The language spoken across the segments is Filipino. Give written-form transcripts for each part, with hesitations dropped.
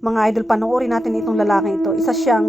Mga idol, panoorin natin itong lalaking ito. Isa siyang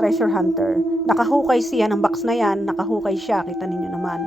treasure hunter. Nakahukay siya ng box na yan. Nakahukay siya. Kita ninyo naman.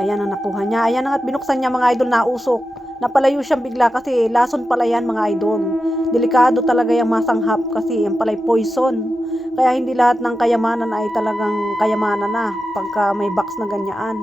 Ayan ang nakuha niya. Ayan ang at binuksan niya mga idol, nausok. Napalayo siyang bigla kasi lason pala yan mga idol. Delikado talaga yung masanghap kasi yan pala'y poison. Kaya hindi lahat ng kayamanan ay talagang kayamanan na pagka may box na ganyan.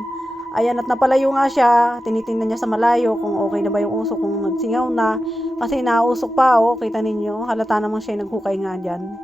Ayan, at napalayo nga siya, tinitingnan niya sa malayo kung okay na ba yung usok, kung nagsingaw na. Kasi nausok pa, oh, kita ninyo, halata naman siya naghukay nga dyan.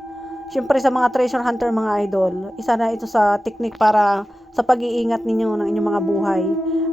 Siyempre sa mga treasure hunter mga idol, isa na ito sa technique para sa pag-iingat ninyo ng inyong mga buhay.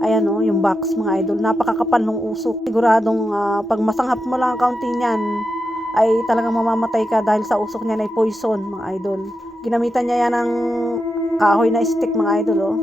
Ayan oh, yung box mga idol, napakakapal ng usok. Siguradong pag masanghap mo lang ang kaunti niyan, ay talagang mamamatay ka dahil sa usok niya ay poison mga idol. Ginamitan niya yan ng kahoy na stick mga idol oh.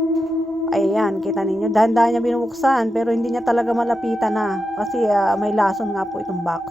Ayan, kita ninyo. Dahan-dahan niya binubuksan pero hindi niya talaga malapitan na kasi may lason nga po itong box.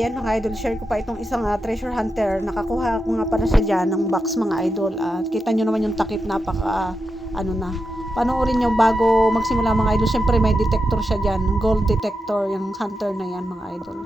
Ayan mga idol, share ko pa itong isang treasure hunter. Nakakuha ko nga pala siya dyan ng box mga idol. At kita nyo naman yung takip, napaka ano na. Panoorin nyo bago magsimula mga idol. Siyempre may detector siya dyan. Gold detector yung hunter na yan mga idol.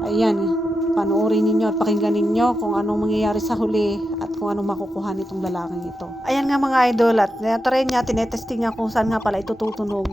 Ayan, panoorin ninyo at pakinggan ninyo kung anong mangyayari sa huli at kung anong makukuha nitong lalaking ito. Ayan nga mga idol, at try niya, tinetesting niya kung saan nga pala ito tutunog.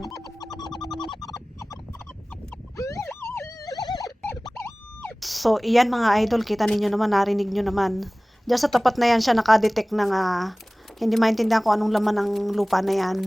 So, iyan mga idol, kita ninyo naman, narinig nyo naman. Diyan sa tapat na yan siya nakadetect ng hindi maintindihan kung anong laman ng lupa na yan.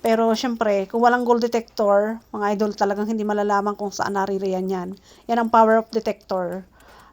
Pero syempre, kung walang gold detector, mga idol, talagang hindi malalaman kung saan naririyan yan. Yan ang power of detector.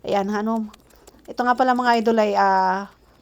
Ayan, ano. Ito nga pala mga idol ay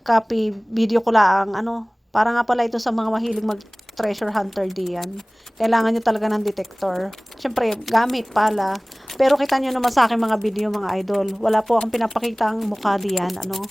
copy video ko lang, ano. Para nga pala ito sa mga mahilig mag-treasure hunter diyan. Kailangan nyo talaga ng detector. Syempre, gamit pala. Pero kita nyo naman sa akin mga video mga idol. Wala po akong pinapakita ang mukha diyan, ano.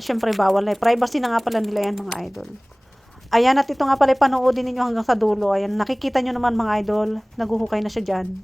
Syempre, bawal na. Privacy na nga pala nila yan mga idol. Ayan, at ito nga pala panoodin ninyo hanggang sa dulo. Ayan, nakikita nyo naman mga idol, naguhukay na siya dyan.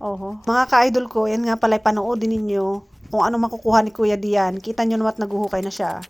Oho. Mga ka-idol ko, ayan nga pala panoodin ninyo kung ano makukuha ni Kuya Dian. Kita nyo naman at naguhukay na siya.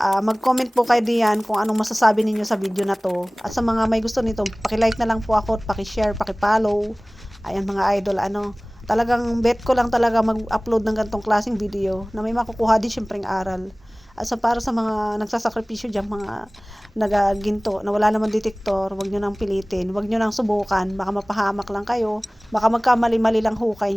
Mag-comment po kayo diyan kung anong masasabi ninyo sa video na to. At sa mga may gusto nito, paki-like na lang po ako at paki-share, paki-follow. Ayan mga idol, ano. Talagang bet ko lang talaga mag-upload ng ganitong klaseng video na may makukuha din syempreng aral. At para sa mga nagsasakripisyo dyan, mga nagaginto, na wala naman detektor, wag nyo nang pilitin, wag nyo nang subukan, baka mapahamak lang kayo, baka magkamali-mali lang hukay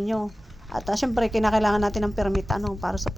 nyo. At syempre, kinakailangan natin ng permit, ano, para sa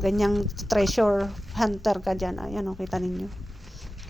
ganyang treasure hunter ka dyan. Ayan, kita ninyo.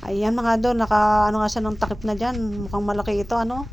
Ayan mga doon, ano nga siya ng takip na dyan, mukhang malaki ito, ano.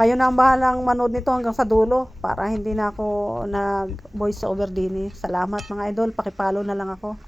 Kayo na ang bahalang manood nito hanggang sa dulo para hindi na ako nag voice over din. Salamat mga idol, paki-follow na lang ako.